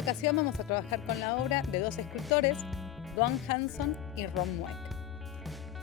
esta ocasión vamos a trabajar con la obra de dos escultores, Duane Hanson y Ron Mueck.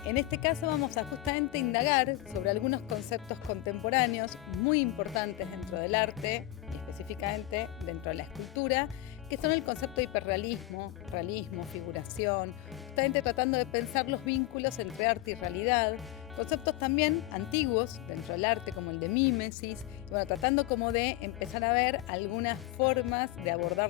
En este caso vamos a justamente indagar sobre algunos conceptos contemporáneos muy importantes dentro del arte y específicamente dentro de la escultura, que son el concepto de hiperrealismo, realismo, figuración, justamente tratando de pensar los vínculos entre arte y realidad, conceptos también antiguos dentro del arte como el de mímesis, y bueno, tratando como de empezar a ver algunas formas de abordar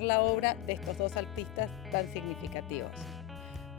la obra de estos dos artistas tan significativos.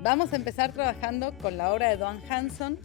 Vamos a empezar trabajando con la obra de Duane Hanson,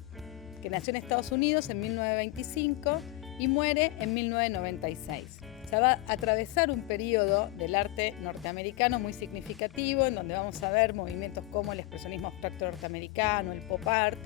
que nació en Estados Unidos en 1925 y muere en 1996. Se va a atravesar un periodo del arte norteamericano muy significativo, en donde vamos a ver movimientos como el expresionismo abstracto norteamericano, el pop art.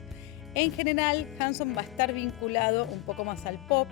En general, Hanson va a estar vinculado un poco más al pop.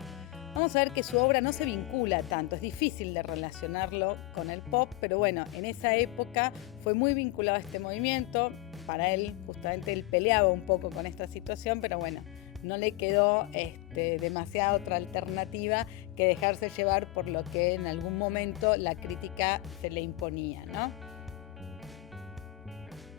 Vamos a ver que su obra no se vincula tanto, es difícil de relacionarlo con el pop, pero bueno, en esa época fue muy vinculado a este movimiento. Para él, justamente, él peleaba un poco con esta situación, pero bueno, no le quedó demasiada otra alternativa que dejarse llevar por lo que en algún momento la crítica se le imponía, ¿no?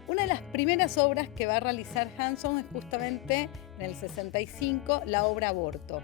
Una de las primeras obras que va a realizar Hanson es justamente en el 65, la obra Aborto.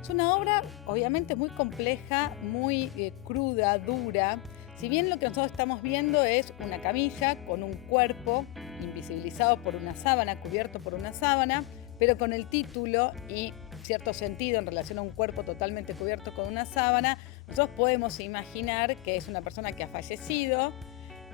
Es una obra obviamente muy compleja, muy cruda, dura. Si bien lo que nosotros estamos viendo es una camilla con un cuerpo invisibilizado por una sábana, cubierto por una sábana, pero con el título y cierto sentido en relación a un cuerpo totalmente cubierto con una sábana, nosotros podemos imaginar que es una persona que ha fallecido,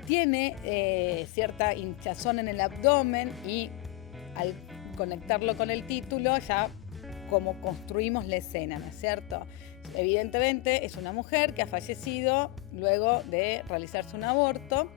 tiene cierta hinchazón en el abdomen y al conectarlo con el título ya como construimos la escena, ¿no es cierto? Evidentemente es una mujer que ha fallecido luego de realizarse un aborto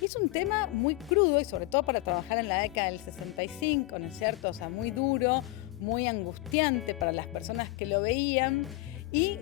y es un tema muy crudo y sobre todo para trabajar en la década del 65, ¿no es cierto? O sea, muy duro, muy angustiante para las personas que lo veían y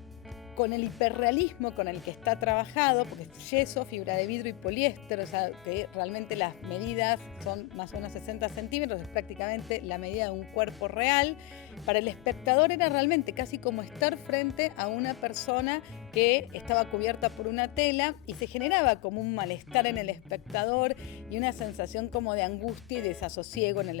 con el hiperrealismo con el que está trabajado, porque es yeso, fibra de vidrio y poliéster, o sea, que realmente las medidas son más o menos 60 centímetros, es prácticamente la medida de un cuerpo real. Para el espectador era realmente casi como estar frente a una persona que estaba cubierta por una tela y se generaba como un malestar en el espectador y una sensación como de angustia y desasosiego en el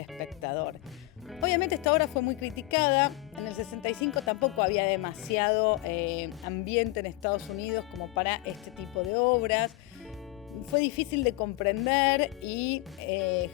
espectador. Obviamente esta obra fue muy criticada. En el 65 tampoco había demasiado ambiente en Estados Unidos como para este tipo de obras. Fue difícil de comprender y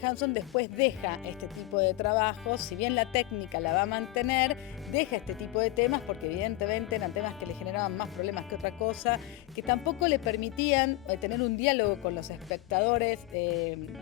Hanson después deja este tipo de trabajos. Si bien la técnica la va a mantener, deja este tipo de temas porque evidentemente eran temas que le generaban más problemas que otra cosa, que tampoco le permitían tener un diálogo con los espectadores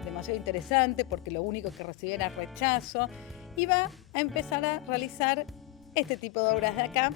demasiado interesante porque lo único que recibía era rechazo. Y va a empezar a realizar este tipo de obras de acá,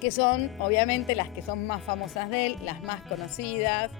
que son obviamente las que son más famosas de él, las más conocidas.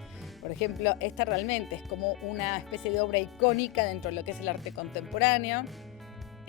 Por ejemplo, esta realmente es como una especie de obra icónica dentro de lo que es el arte contemporáneo.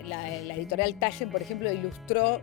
La editorial Taschen, por ejemplo, ilustró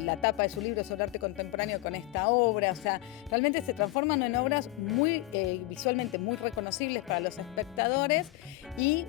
la tapa de su libro sobre arte contemporáneo con esta obra. O sea, realmente se transforman en obras muy visualmente muy reconocibles para los espectadores y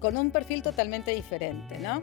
con un perfil totalmente diferente, ¿no?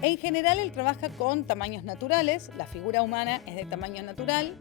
En general, él trabaja con tamaños naturales, la figura humana es de tamaño natural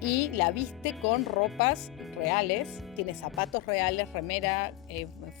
y la viste con ropas reales, tiene zapatos reales, remera,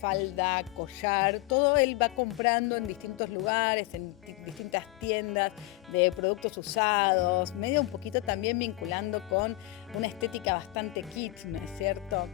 falda, collar, todo él va comprando en distintos lugares, en distintas tiendas de productos usados, medio un poquito también vinculando con una estética bastante kitsch, ¿no es cierto?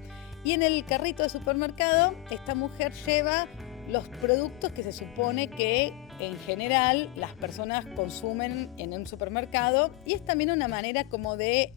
Y en el carrito de supermercado, esta mujer lleva los productos que se supone que en general las personas consumen en un supermercado y es también una manera como de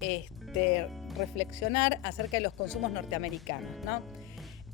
reflexionar acerca de los consumos norteamericanos, ¿no?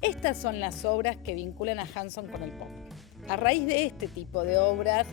Estas son las obras que vinculan a Hanson con el pop. A raíz de este tipo de obras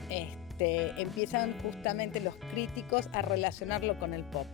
empiezan justamente los críticos a relacionarlo con el pop.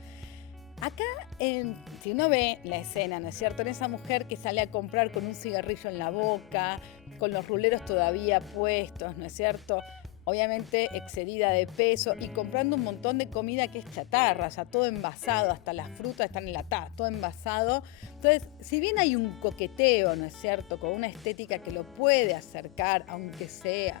Acá, si uno ve la escena, ¿no es cierto? En esa mujer que sale a comprar con un cigarrillo en la boca, con los ruleros todavía puestos, ¿no es cierto? Obviamente excedida de peso y comprando un montón de comida que es chatarra, o sea, todo envasado, hasta las frutas están enlatadas, todo envasado. Entonces, si bien hay un coqueteo, ¿no es cierto?, con una estética que lo puede acercar, aunque sea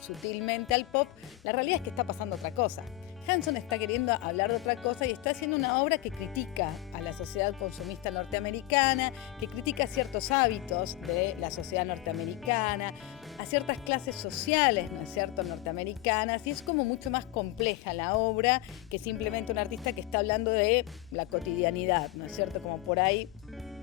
sutilmente al pop, la realidad es que está pasando otra cosa. Hanson está queriendo hablar de otra cosa y está haciendo una obra que critica a la sociedad consumista norteamericana, que critica ciertos hábitos de la sociedad norteamericana, a ciertas clases sociales, ¿no es cierto?, norteamericanas, y es como mucho más compleja la obra que simplemente un artista que está hablando de la cotidianidad, ¿no es cierto?, como por ahí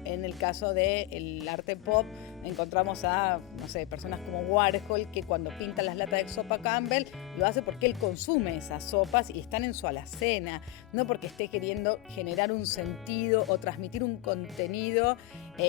en el caso del arte pop encontramos a, no sé, personas como Warhol, que cuando pinta las latas de sopa Campbell lo hace porque él consume esas sopas y están en su alacena, no porque esté queriendo generar un sentido o transmitir un contenido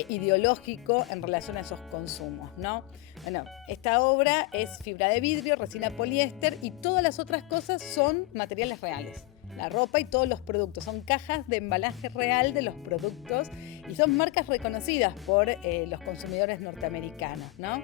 ideológico en relación a esos consumos, ¿no? Bueno, esta obra es fibra de vidrio, resina poliéster y todas las otras cosas son materiales reales. La ropa y todos los productos son cajas de embalaje real de los productos y son marcas reconocidas por los consumidores norteamericanos, ¿no?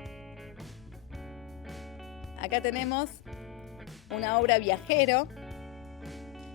Acá tenemos una obra viajero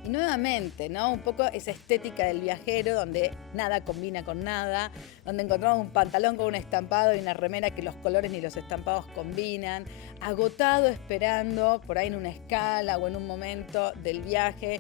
y nuevamente, ¿no?, un poco esa estética del viajero donde nada combina con nada, donde encontramos un pantalón con un estampado y una remera que los colores ni los estampados combinan, agotado esperando por ahí en una escala o en un momento del viaje,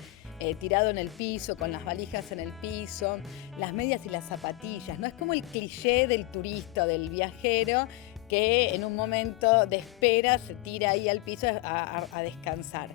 tirado en el piso, con las valijas en el piso, las medias y las zapatillas, ¿no? Es como el cliché del turista o del viajero que en un momento de espera se tira ahí al piso a descansar.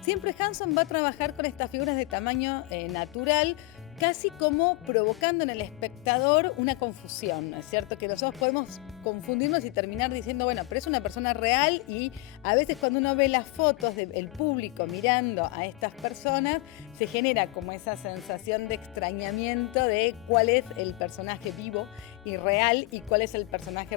Siempre Hanson va a trabajar con estas figuras de tamaño natural, casi como provocando en el espectador una confusión, ¿no es cierto? Que nosotros podemos confundirnos y terminar diciendo, bueno, pero es una persona real, y a veces cuando uno ve las fotos del público mirando a estas personas, se genera como esa sensación de extrañamiento de cuál es el personaje vivo y real y cuál es el personaje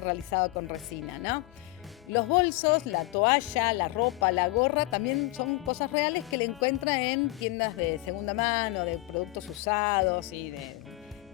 realizado con resina, ¿no? Los bolsos, la toalla, la ropa, la gorra también son cosas reales que le encuentra en tiendas de segunda mano, de productos usados y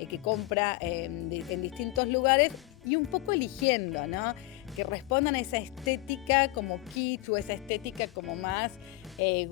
que compra en distintos lugares, y un poco eligiendo, ¿no?, que respondan a esa estética como kitsch o esa estética como más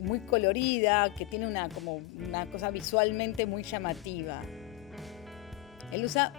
muy colorida, que tiene como una cosa visualmente muy llamativa. Él usa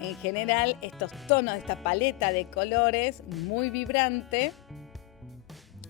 en general estos tonos, esta paleta de colores muy vibrante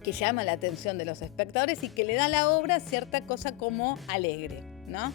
que llama la atención de los espectadores y que le da a la obra cierta cosa como alegre, ¿no?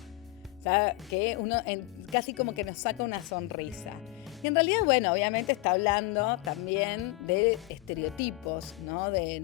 O sea, que uno casi como que nos saca una sonrisa. Y en realidad, bueno, obviamente está hablando también de estereotipos, ¿no? De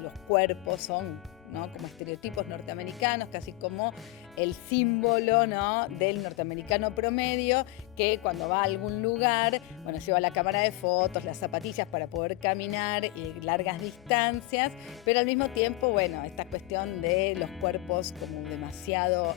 los cuerpos son, ¿no?, como estereotipos norteamericanos, casi como el símbolo, ¿no?, del norteamericano promedio, que cuando va a algún lugar, bueno, lleva la cámara de fotos, las zapatillas para poder caminar y largas distancias, pero al mismo tiempo, bueno, esta cuestión de los cuerpos como demasiado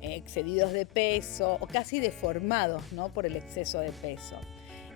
excedidos de peso o casi deformados, ¿no?, por el exceso de peso.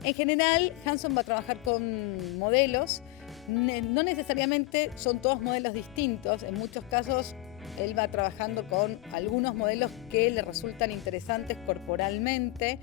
En general, Hanson va a trabajar con modelos. No necesariamente son todos modelos distintos, en muchos casos él va trabajando con algunos modelos que le resultan interesantes corporalmente.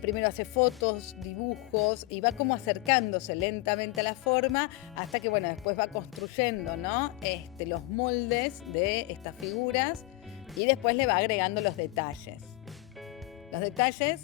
Primero hace fotos, dibujos y va como acercándose lentamente a la forma hasta que, bueno, después va construyendo, ¿no?, los moldes de estas figuras y después le va agregando los detalles. Los detalles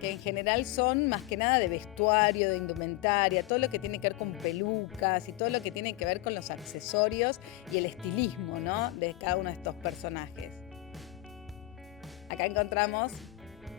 que en general son más que nada de vestuario, de indumentaria, todo lo que tiene que ver con pelucas y todo lo que tiene que ver con los accesorios y el estilismo, ¿no?, de cada uno de estos personajes. Acá encontramos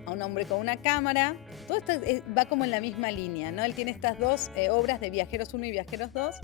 a un hombre con una cámara. Todo esto va como en la misma línea, ¿no? Él tiene estas dos obras de Viajeros 1 y Viajeros 2,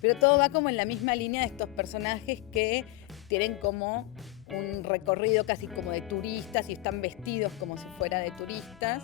pero todo va como en la misma línea de estos personajes que tienen como un recorrido casi como de turistas y están vestidos como si fuera de turistas.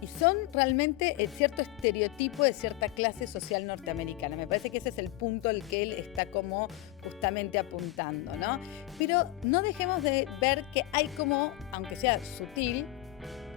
Y son realmente cierto estereotipo de cierta clase social norteamericana. Me parece que ese es el punto al que él está como justamente apuntando, ¿no? Pero no dejemos de ver que hay como, aunque sea sutil,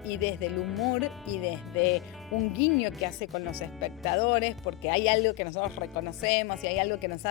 y desde el humor y desde un guiño que hace con los espectadores, porque hay algo que nosotros reconocemos y hay algo que nos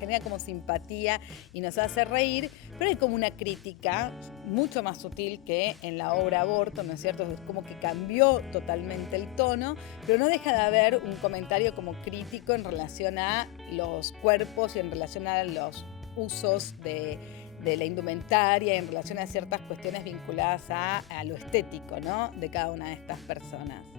genera como simpatía y nos hace reír, pero hay como una crítica mucho más sutil que en la obra Aborto, ¿no es cierto? Es como que cambió totalmente el tono, pero no deja de haber un comentario como crítico en relación a los cuerpos y en relación a los usos de la indumentaria, en relación a ciertas cuestiones vinculadas a lo estético, ¿no?, de cada una de estas personas.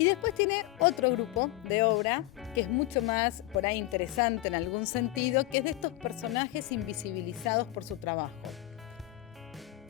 Y después tiene otro grupo de obra que es mucho más por ahí interesante en algún sentido, que es de estos personajes invisibilizados por su trabajo.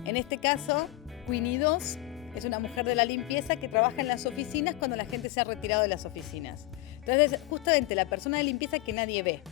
En este caso, Queenie 2 es una mujer de la limpieza que trabaja en las oficinas cuando la gente se ha retirado de las oficinas. Entonces, justamente la persona de limpieza que nadie ve.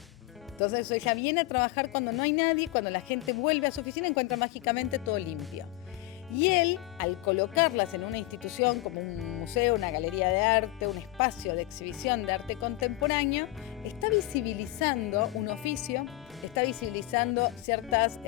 Entonces, ella viene a trabajar cuando no hay nadie, cuando la gente vuelve a su oficina encuentra mágicamente todo limpio. Y él, al colocarlas en una institución como un museo, una galería de arte, un espacio de exhibición de arte contemporáneo, está visibilizando un oficio, está visibilizando ciertos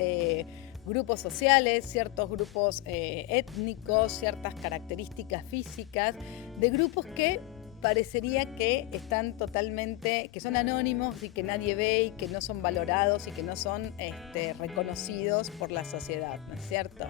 grupos sociales, ciertos grupos étnicos, ciertas características físicas de grupos que parecería que están totalmente, que son anónimos y que nadie ve y que no son valorados y que no son reconocidos por la sociedad, ¿no es cierto?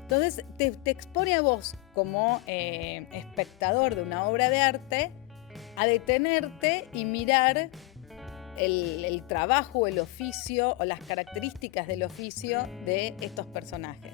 Entonces te expone a vos como espectador de una obra de arte a detenerte y mirar el trabajo, el oficio o las características del oficio de estos personajes.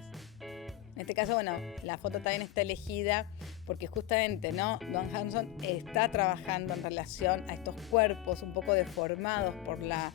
En este caso, bueno, la foto también está elegida porque justamente, ¿no?, Don Hanson está trabajando en relación a estos cuerpos un poco deformados por la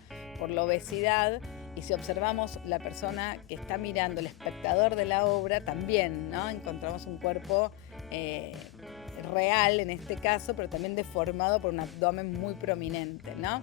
obesidad. Y si observamos la persona que está mirando, el espectador de la obra, también, ¿no?, encontramos un cuerpo real en este caso, pero también deformado por un abdomen muy prominente, ¿no?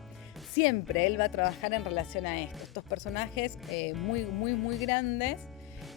Siempre él va a trabajar en relación a esto, estos personajes muy, muy, muy grandes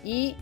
y,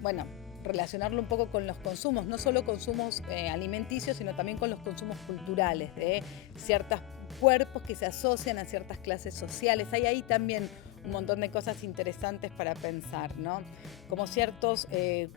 bueno, relacionarlo un poco con los consumos, no solo consumos alimenticios, sino también con los consumos culturales de ciertos cuerpos que se asocian a ciertas clases sociales. Hay ahí también un montón de cosas interesantes para pensar, ¿no? Como ciertos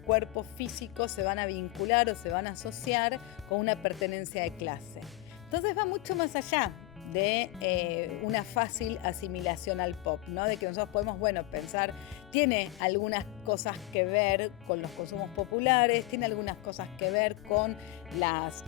cuerpos físicos se van a vincular o se van a asociar con una pertenencia de clase. Entonces va mucho más allá de una fácil asimilación al pop, ¿no? De que nosotros podemos, bueno, pensar, tiene algunas cosas que ver con los consumos populares, tiene algunas cosas que ver con los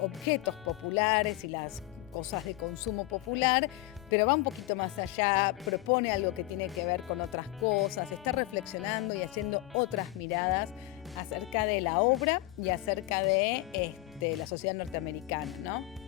objetos populares y las cosas de consumo popular, pero va un poquito más allá, propone algo que tiene que ver con otras cosas, está reflexionando y haciendo otras miradas acerca de la obra y acerca de la sociedad norteamericana, ¿no?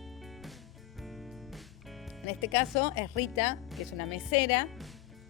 En este caso es Rita, que es una mesera,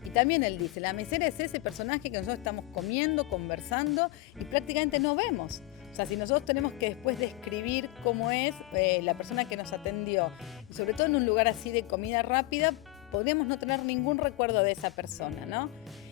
y también él dice, la mesera es ese personaje que nosotros estamos comiendo, conversando y prácticamente no vemos. O sea, si nosotros tenemos que después describir cómo es la persona que nos atendió, y sobre todo en un lugar así de comida rápida, podríamos no tener ningún recuerdo de esa persona, ¿no?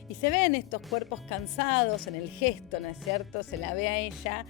Y se ven estos cuerpos cansados en el gesto, ¿no es cierto? Se la ve a ella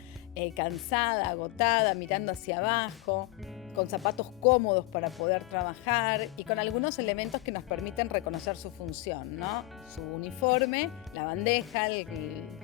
cansada, agotada, mirando hacia abajo, con zapatos cómodos para poder trabajar y con algunos elementos que nos permiten reconocer su función, ¿no? Su uniforme, la bandeja, el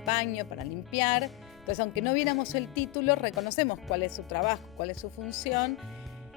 paño para limpiar. Entonces, aunque no viéramos el título, reconocemos cuál es su trabajo, cuál es su función.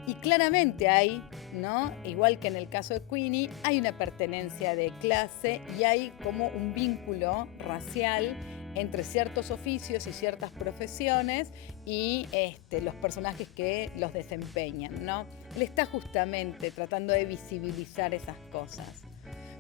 Y claramente hay, ¿no?, igual que en el caso de Queenie, hay una pertenencia de clase y hay como un vínculo racial entre ciertos oficios y ciertas profesiones y los personajes que los desempeñan, ¿no? Él está justamente tratando de visibilizar esas cosas.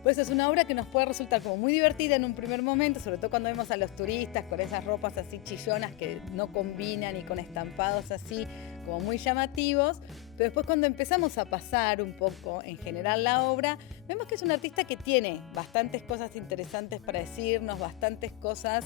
Por eso es una obra que nos puede resultar como muy divertida en un primer momento, sobre todo cuando vemos a los turistas con esas ropas así chillonas que no combinan y con estampados así como muy llamativos, pero después cuando empezamos a pasar un poco en general la obra, vemos que es un artista que tiene bastantes cosas interesantes para decirnos, bastantes cosas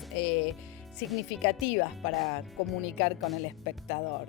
significativas para comunicar con el espectador.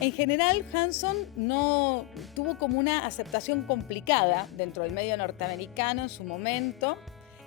En general, Hanson no tuvo como una aceptación complicada dentro del medio norteamericano en su momento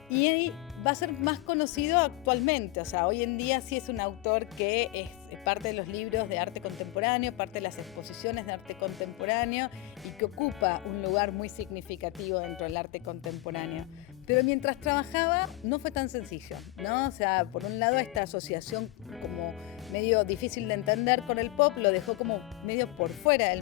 y va a ser más conocido actualmente. O sea, hoy en día sí es un autor que es parte de los libros de arte contemporáneo, parte de las exposiciones de arte contemporáneo y que ocupa un lugar muy significativo dentro del arte contemporáneo. Pero mientras trabajaba no fue tan sencillo, ¿no? O sea, por un lado esta asociación como medio difícil de entender con el pop lo dejó como medio por fuera del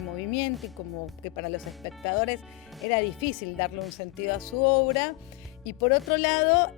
movimiento y como que para los espectadores era difícil darle un sentido a su obra. Y por otro lado,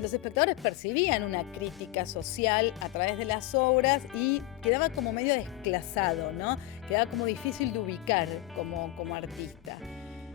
los espectadores percibían una crítica social a través de las obras y quedaba como medio desclasado, ¿no? Quedaba como difícil de ubicar como artista.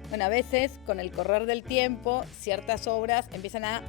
Bueno, a veces con el correr del tiempo ciertas obras empiezan a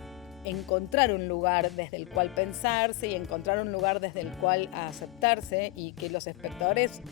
encontrar un lugar desde el cual pensarse y encontrar un lugar desde el cual aceptarse, y que los espectadores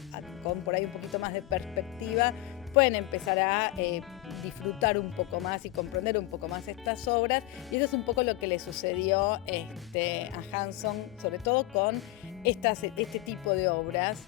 con por ahí un poquito más de perspectiva pueden empezar a disfrutar un poco más y comprender un poco más estas obras. Y eso es un poco lo que le sucedió a Hanson, sobre todo con este tipo de obras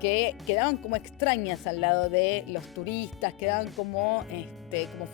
que quedaban como extrañas al lado de los turistas, quedaban como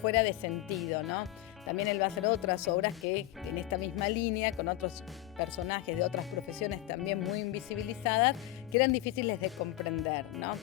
fuera de sentido, ¿no? También él va a hacer otras obras que en esta misma línea, con otros personajes de otras profesiones también muy invisibilizadas, que eran difíciles de comprender, ¿no?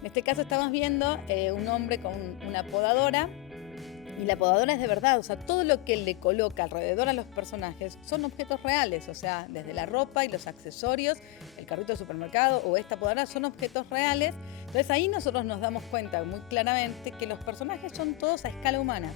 En este caso estamos viendo un hombre con una podadora, y la podadora es de verdad, o sea, todo lo que él le coloca alrededor a los personajes son objetos reales, o sea, desde la ropa y los accesorios, el carrito de supermercado o esta podadora son objetos reales. Entonces ahí nosotros nos damos cuenta muy claramente que los personajes son todos a escala humana.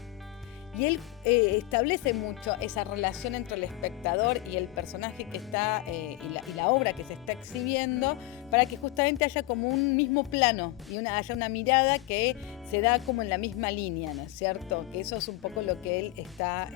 Y él establece mucho esa relación entre el espectador y el personaje que está, y la obra que se está exhibiendo, para que justamente haya como un mismo plano y haya una mirada que se da como en la misma línea, ¿no es cierto? Que eso es un poco lo que él está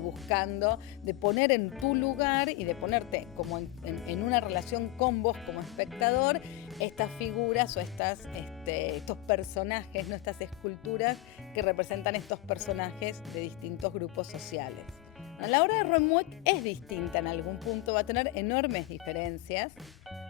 buscando, de poner en tu lugar y de ponerte como en una relación con vos como espectador, estas figuras o estos personajes, ¿no? Estas esculturas que representan estos personajes de distintos grupos sociales. La obra de Ron es distinta en algún punto, va a tener enormes diferencias.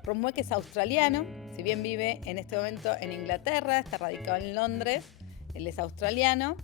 Ron es australiano, si bien vive en este momento en Inglaterra, está radicado en Londres, él es australiano,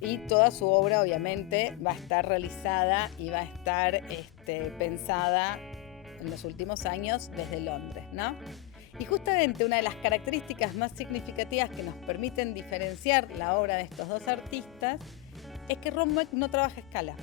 y toda su obra obviamente va a estar realizada y va a estar pensada en los últimos años desde Londres, ¿no? Y justamente una de las características más significativas que nos permiten diferenciar la obra de estos dos artistas es que Ron Mueck no trabaja a escala.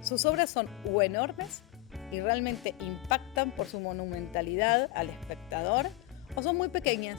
Sus obras son o enormes y realmente impactan por su monumentalidad al espectador, o son muy pequeñas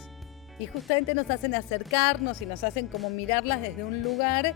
y justamente nos hacen acercarnos y nos hacen como mirarlas desde un lugar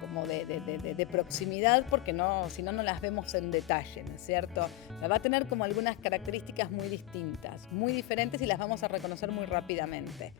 como de proximidad, porque si no las vemos en detalle, ¿no es cierto? Va a tener como algunas características muy distintas, muy diferentes, y las vamos a reconocer muy rápidamente.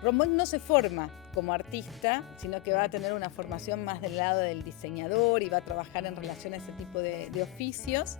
Ron Mueck no se forma como artista, sino que va a tener una formación más del lado del diseñador y va a trabajar en relación a ese tipo de oficios,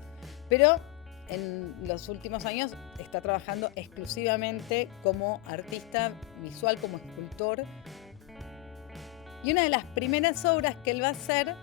pero en los últimos años está trabajando exclusivamente como artista visual, como escultor. Y una de las primeras obras que él va a hacer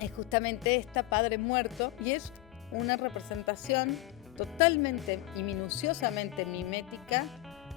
es justamente esta, Padre Muerto, y es una representación totalmente y minuciosamente mimética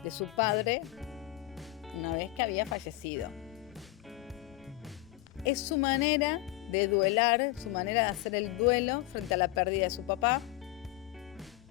de su padre una vez que había fallecido. Es su manera de duelar, su manera de hacer el duelo frente a la pérdida de su papá,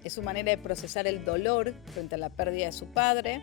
es su manera de procesar el dolor frente a la pérdida de su padre.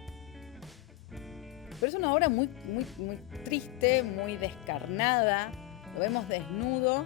Pero es una obra muy, muy, muy triste, muy descarnada, lo vemos desnudo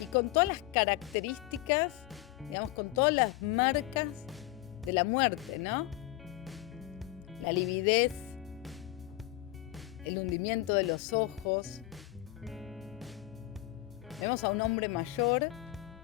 y con todas las características, digamos, con todas las marcas de la muerte, ¿no? La lividez, el hundimiento de los ojos. Vemos a un hombre mayor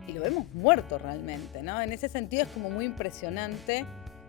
y lo vemos muerto realmente, ¿no? En ese sentido es como muy impresionante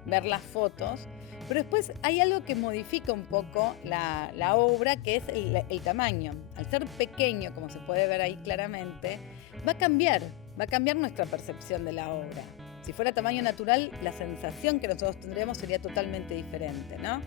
ver las fotos. Pero después hay algo que modifica un poco la obra, que es el tamaño. Al ser pequeño, como se puede ver ahí claramente, va a cambiar nuestra percepción de la obra. Si fuera tamaño natural, la sensación que nosotros tendríamos sería totalmente diferente, ¿no?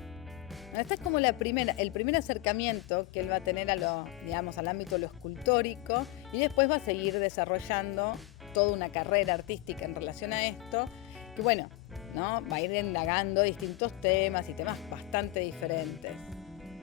Esta es como el primer acercamiento que él va a tener al ámbito de lo escultórico, y después va a seguir desarrollando toda una carrera artística en relación a esto, que bueno, ¿no? Va a ir indagando distintos temas y temas bastante diferentes.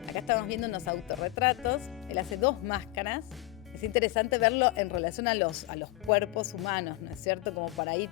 Acá estamos viendo unos autorretratos. Él hace 2 máscaras. Es interesante verlo en relación a los cuerpos humanos, ¿no es cierto? Como para ahí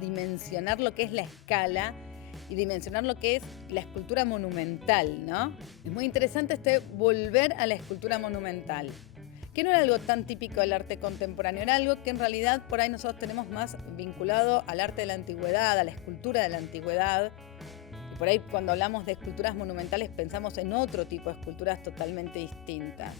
dimensionar lo que es la escala y dimensionar lo que es la escultura monumental, ¿no? Es muy interesante volver a la escultura monumental, que no era algo tan típico del arte contemporáneo, era algo que en realidad por ahí nosotros tenemos más vinculado al arte de la antigüedad, a la escultura de la antigüedad. Y por ahí cuando hablamos de esculturas monumentales pensamos en otro tipo de esculturas totalmente distintas.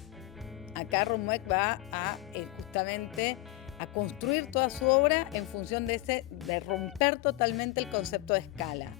Acá Ron Mueck va a justamente a construir toda su obra en función de romper totalmente el concepto de escala.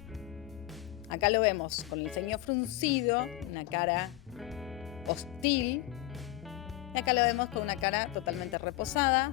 Acá lo vemos con el ceño fruncido, una cara hostil. Y acá lo vemos con una cara totalmente reposada.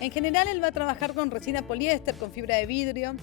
En general él va a trabajar con resina poliéster, con fibra de vidrio.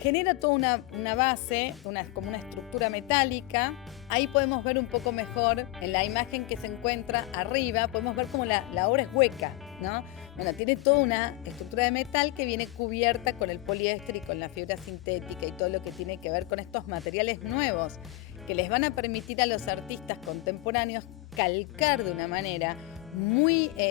Genera toda una base, como una estructura metálica. Ahí podemos ver un poco mejor en la imagen que se encuentra arriba, podemos ver como la obra es hueca, ¿no? Bueno, tiene toda una estructura de metal que viene cubierta con el poliéster y con la fibra sintética y todo lo que tiene que ver con estos materiales nuevos que les van a permitir a los artistas contemporáneos calcar de una manera muy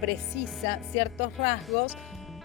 precisa ciertos rasgos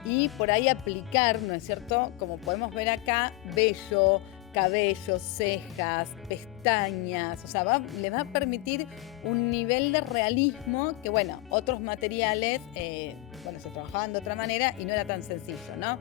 y por ahí aplicar, ¿no es cierto? Como podemos ver acá, vello, cabello, cejas, pestañas, o sea, le va a permitir un nivel de realismo que, bueno, otros materiales, se trabajaban de otra manera y no era tan sencillo, ¿no?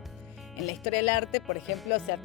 En la historia del arte, por ejemplo, se ha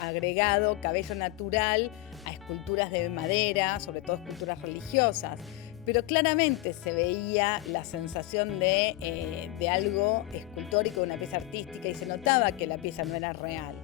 agregado cabello natural a esculturas de madera, sobre todo esculturas religiosas. Pero claramente se veía la sensación de algo escultórico, de una pieza artística, y se notaba que la pieza no era real.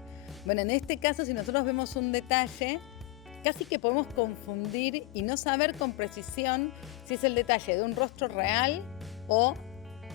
Bueno, en este caso, si nosotros vemos un detalle, casi que podemos confundir y no saber con precisión si es el detalle de un rostro real o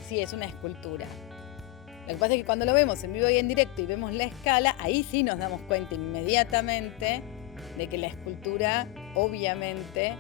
si es una escultura. Lo que pasa es que cuando lo vemos en vivo y en directo y vemos la escala, ahí sí nos damos cuenta inmediatamente de que la escultura obviamente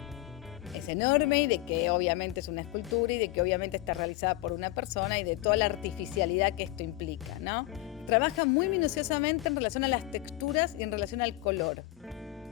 es enorme y de que obviamente es una escultura y de que obviamente está realizada por una persona y de toda la artificialidad que esto implica, ¿no? Trabaja muy minuciosamente en relación a las texturas y en relación al color.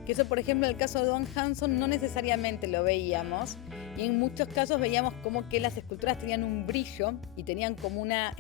Que eso, por ejemplo, en el caso de Don Hanson no necesariamente lo veíamos y en muchos casos veíamos como que las esculturas tenían un brillo y tenían como una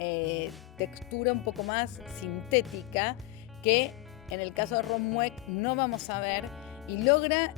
textura un poco más sintética que en el caso de Ron Mueck no vamos a ver, y logra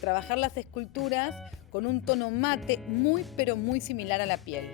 trabajar las esculturas con un tono mate muy pero muy similar a la piel.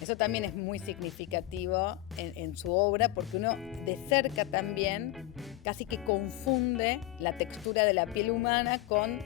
Eso también es muy significativo en su obra porque uno de cerca también casi que confunde la textura de la piel humana con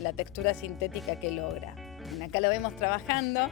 la textura sintética que logra. Acá lo vemos trabajando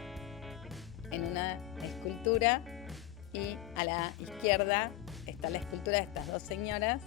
en una escultura y a la izquierda está la escultura de estas dos señoras.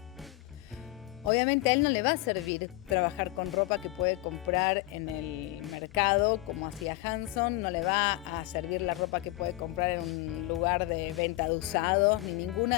Obviamente a él no le va a servir trabajar con ropa que puede comprar en el mercado como hacía Hanson, no le va a servir la ropa que puede comprar en un lugar de venta de usados, ni ningún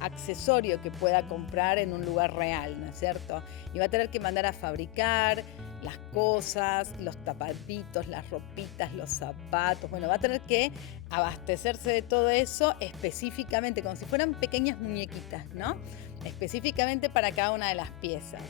accesorio que pueda comprar en un lugar real, ¿no es cierto? Y va a tener que mandar a fabricar las cosas, los tapaditos, las ropitas, los zapatos, bueno, va a tener que abastecerse de todo eso específicamente, como si fueran pequeñas muñequitas, ¿no? Específicamente para cada una de las piezas.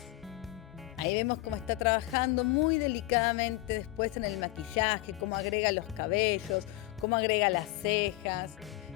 Ahí vemos cómo está trabajando muy delicadamente después en el maquillaje, cómo agrega los cabellos, cómo agrega las cejas,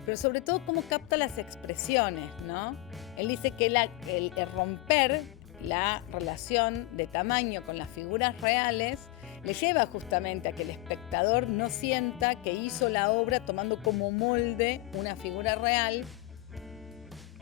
pero sobre todo cómo capta las expresiones, ¿no? Él dice que el romper la relación de tamaño con las figuras reales le lleva justamente a que el espectador no sienta que hizo la obra tomando como molde una figura real,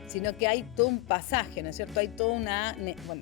sino que hay todo un pasaje, ¿no es cierto? Hay toda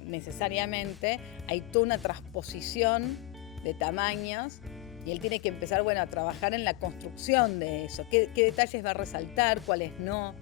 necesariamente hay toda una transposición de tamaños y él tiene que empezar, a trabajar en la construcción de eso. ¿Qué detalles va a resaltar? ¿Cuáles no?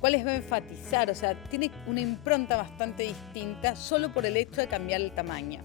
¿Cuáles va a enfatizar? O sea, tiene una impronta bastante distinta solo por el hecho de cambiar el tamaño.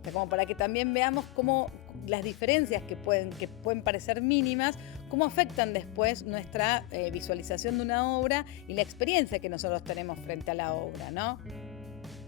O sea, como para que también veamos cómo las diferencias que pueden parecer mínimas, cómo afectan después nuestra visualización de una obra y la experiencia que nosotros tenemos frente a la obra, ¿no?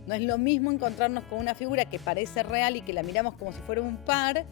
No es lo mismo encontrarnos con una figura que parece real y que la miramos como si fuera un par,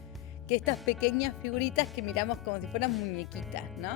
que estas pequeñas figuritas que miramos como si fueran muñequitas, ¿no?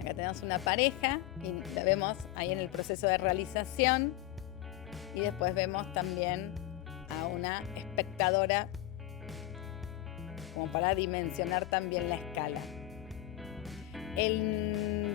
Acá tenemos una pareja y la vemos ahí en el proceso de realización y después vemos también a una espectadora como para dimensionar también la escala.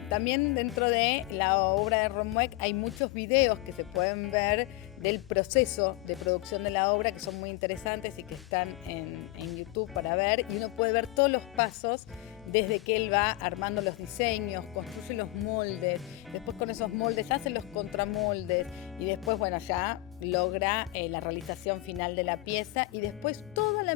También dentro de la obra de Ron Mueck hay muchos videos que se pueden ver del proceso de producción de la obra que son muy interesantes y que están en YouTube para ver, y uno puede ver todos los pasos desde que él va armando los diseños, construye los moldes, después con esos moldes hace los contramoldes y después ya logra la realización final de la pieza, y después toda la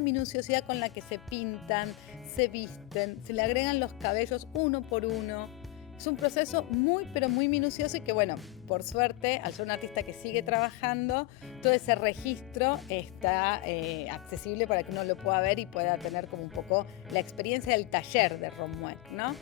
minuciosidad con la que se pintan, se visten, se le agregan los cabellos uno por uno. Es un proceso muy, pero muy minucioso y que, bueno, por suerte, al ser un artista que sigue trabajando, todo ese registro está accesible para que uno lo pueda ver y pueda tener como un poco la experiencia del taller de Ron Mueck, ¿no?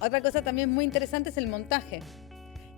Otra cosa también muy interesante es el montaje.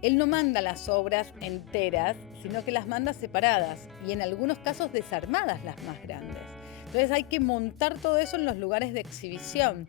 Él no manda las obras enteras, sino que las manda separadas y en algunos casos desarmadas las más grandes. Entonces hay que montar todo eso en los lugares de exhibición.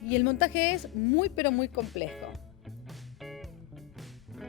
Y el montaje es muy, pero muy complejo.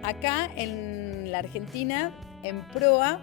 Acá en la Argentina, en Proa,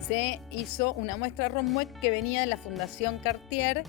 se hizo una muestra de Ron Mueck que venía de la Fundación Cartier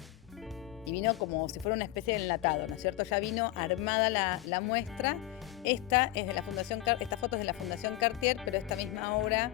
y vino como si fuera una especie de enlatado, ¿no es cierto? Ya vino armada la muestra. Esta es de la esta foto es de la Fundación Cartier, pero esta misma obra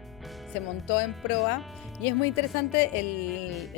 se montó en Proa. Y es muy interesante,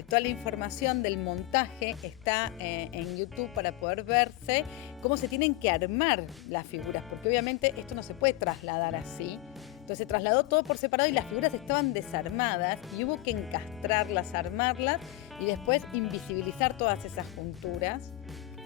toda la información del montaje está en YouTube para poder verse cómo se tienen que armar las figuras, porque obviamente esto no se puede trasladar así. Entonces se trasladó todo por separado y las figuras estaban desarmadas y hubo que encastrarlas, armarlas y después invisibilizar todas esas junturas.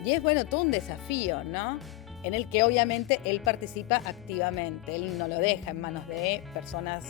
Y es, bueno, todo un desafío, ¿no? En el que obviamente él participa activamente, él no lo deja en manos de personas,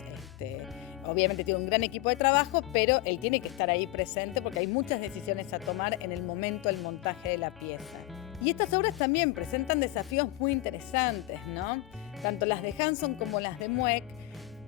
obviamente tiene un gran equipo de trabajo, pero él tiene que estar ahí presente porque hay muchas decisiones a tomar en el momento del montaje de la pieza. Y estas obras también presentan desafíos muy interesantes, ¿no? Tanto las de Hanson como las de Mueck,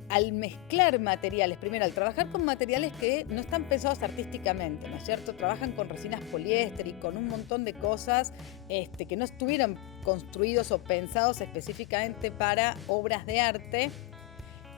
al mezclar materiales, primero al trabajar con materiales que no están pensados artísticamente, ¿no es cierto? Trabajan con resinas poliéster y con un montón de cosas que no estuvieran construidos o pensados específicamente para obras de arte.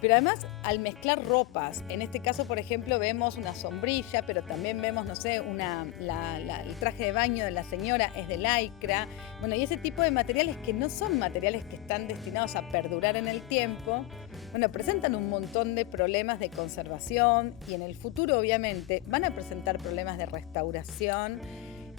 Pero además, al mezclar ropas, en este caso, por ejemplo, vemos una sombrilla, pero también vemos, no sé, el traje de baño de la señora es de lycra. Bueno, y ese tipo de materiales que no son materiales que están destinados a perdurar en el tiempo, bueno, presentan un montón de problemas de conservación y en el futuro, obviamente, van a presentar problemas de restauración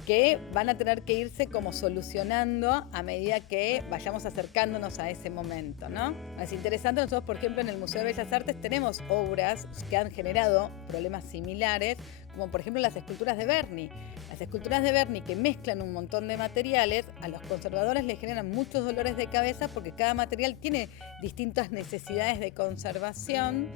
que van a tener que irse como solucionando a medida que vayamos acercándonos a ese momento, ¿no? Es interesante, nosotros por ejemplo en el Museo de Bellas Artes tenemos obras que han generado problemas similares, como por ejemplo las esculturas de Berni. Las esculturas de Berni que mezclan un montón de materiales, a los conservadores les generan muchos dolores de cabeza porque cada material tiene distintas necesidades de conservación.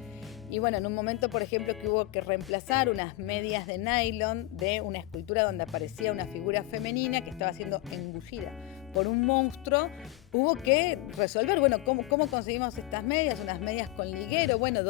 Y bueno, en un momento, por ejemplo, que hubo que reemplazar unas medias de nylon de una escultura donde aparecía una figura femenina que estaba siendo engullida por un monstruo, hubo que resolver, bueno, cómo conseguimos estas medias, unas medias con liguero, bueno,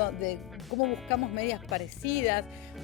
cómo buscamos medias parecidas,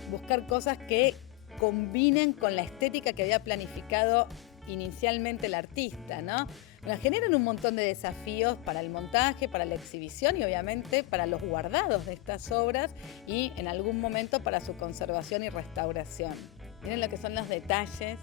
buscar cosas que combinen con la estética que había planificado inicialmente el artista, ¿no? Bueno, generan un montón de desafíos para el montaje, para la exhibición y obviamente para los guardados de estas obras y en algún momento para su conservación y restauración. Miren lo que son los detalles,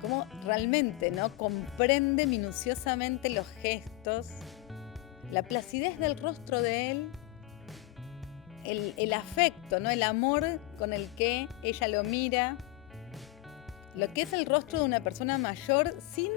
cómo realmente, ¿no? Comprende minuciosamente los gestos, la placidez del rostro de él, el afecto, ¿no? El amor con el que ella lo mira, lo que es el rostro de una persona mayor sin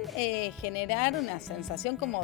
generar una sensación como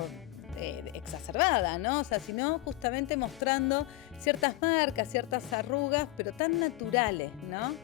exacerbada, ¿no? O sea, sino justamente mostrando ciertas marcas, ciertas arrugas, pero tan naturales, ¿no?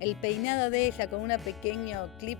El peinado de ella con un pequeño clip,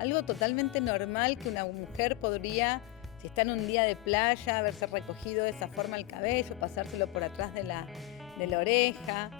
algo totalmente normal que una mujer podría, si está en un día de playa, haberse recogido de esa forma el cabello, pasárselo por atrás de la oreja.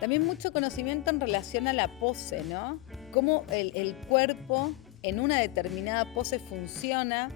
También mucho conocimiento en relación a la pose, ¿no? Cómo el cuerpo en una determinada pose funciona,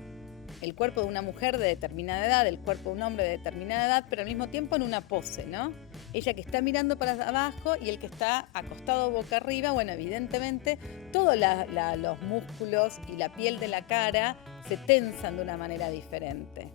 el cuerpo de una mujer de determinada edad, el cuerpo de un hombre de determinada edad, pero al mismo tiempo en una pose, ¿no? Ella que está mirando para abajo y el que está acostado boca arriba, bueno, evidentemente todos los músculos y la piel de la cara se tensan de una manera diferente.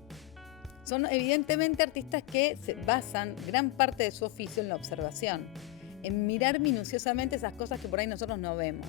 Son evidentemente artistas que se basan gran parte de su oficio en la observación, en mirar minuciosamente esas cosas que por ahí nosotros no vemos.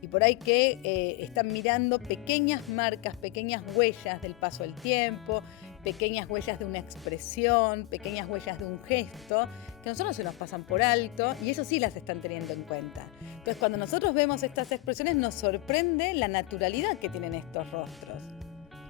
Y por ahí que están mirando pequeñas marcas, pequeñas huellas del paso del tiempo, pequeñas huellas de una expresión, pequeñas huellas de un gesto, que a nosotros se nos pasan por alto y ellos sí las están teniendo en cuenta. Entonces cuando nosotros vemos estas expresiones nos sorprende la naturalidad que tienen estos rostros.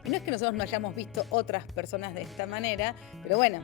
Y no es que nosotros no hayamos visto otras personas de esta manera, pero bueno,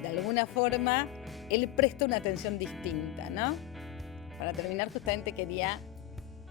de alguna forma él presta una atención distinta, ¿no? Para terminar, justamente quería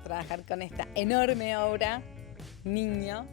trabajar con esta enorme obra, Niño,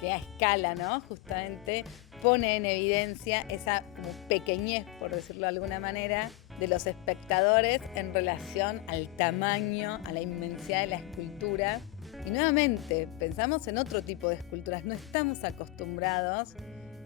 que a escala, ¿no? Justamente pone en evidencia esa como pequeñez, por decirlo de alguna manera, de los espectadores en relación al tamaño, a la inmensidad de la escultura. Y nuevamente, pensamos en otro tipo de esculturas. No estamos acostumbrados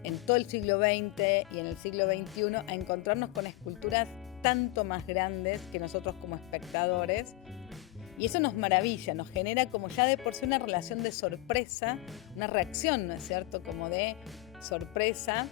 en todo el siglo XX y en el siglo XXI a encontrarnos con esculturas tanto más grandes que nosotros como espectadores. Y eso nos maravilla, nos genera como ya de por sí una relación de sorpresa, una reacción, ¿no es cierto?, como de sorpresa,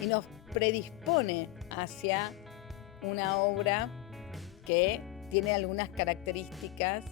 y nos predispone hacia una obra que tiene algunas características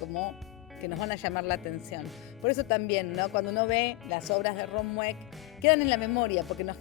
como que nos van a llamar la atención. Por eso también, ¿no?, cuando uno ve las obras de Ron Mueck, quedan en la memoria porque nos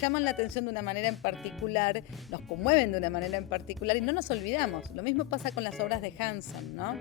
llaman la atención de una manera en particular, nos conmueven de una manera en particular y no nos olvidamos. Lo mismo pasa con las obras de Hanson, ¿no?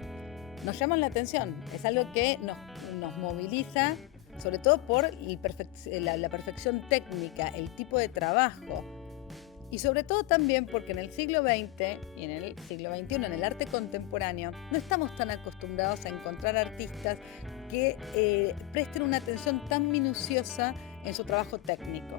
Nos llaman la atención, es algo que nos moviliza, sobre todo por la perfección técnica, el tipo de trabajo. Y sobre todo también porque en el siglo XX y en el siglo XXI, en el arte contemporáneo, no estamos tan acostumbrados a encontrar artistas que presten una atención tan minuciosa en su trabajo técnico.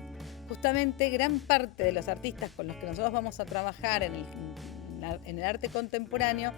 Justamente gran parte de los artistas con los que nosotros vamos a trabajar en el arte contemporáneo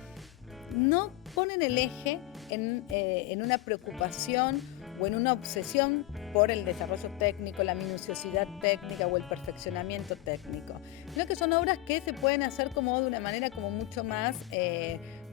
no ponen el eje en una preocupación o en una obsesión por el desarrollo técnico, la minuciosidad técnica o el perfeccionamiento técnico, sino que son obras que se pueden hacer como de una manera como mucho más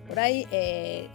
por ahí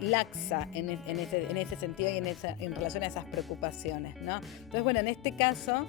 laxa en ese sentido y en relación a esas preocupaciones, ¿no? Entonces, bueno, en este caso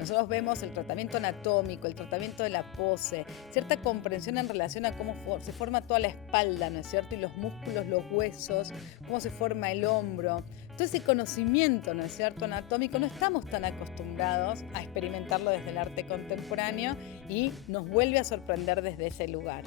nosotros vemos el tratamiento anatómico, el tratamiento de la pose, cierta comprensión en relación a cómo se forma toda la espalda, ¿no es cierto? Y los músculos, los huesos, cómo se forma el hombro. Todo ese conocimiento, ¿no es cierto?, anatómico, no estamos tan acostumbrados a experimentarlo desde el arte contemporáneo y nos vuelve a sorprender desde ese lugar.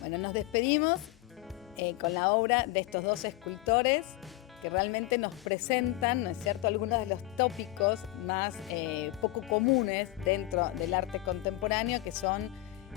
Bueno, nos despedimos con la obra de estos dos escultores que realmente nos presentan, ¿no es cierto?, algunos de los tópicos más poco comunes dentro del arte contemporáneo, que son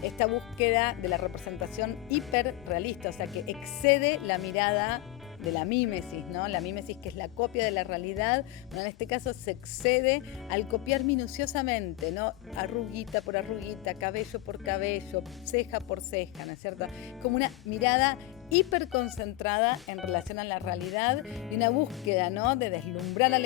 esta búsqueda de la representación hiperrealista, o sea, que excede la mirada de la mímesis, ¿no? La mímesis, que es la copia de la realidad, bueno, en este caso se excede al copiar minuciosamente, ¿no?, arruguita por arruguita, cabello por cabello, ceja por ceja, ¿no es cierto? Como una mirada hiperconcentrada en relación a la realidad y una búsqueda, ¿no?, de deslumbrar al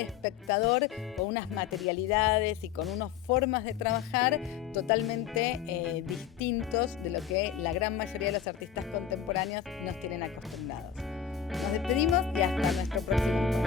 espectador con unas materialidades y con unas formas de trabajar totalmente distintos de lo que la gran mayoría de los artistas contemporáneos nos tienen acostumbrados. Nos despedimos y hasta nuestro próximo encuentro.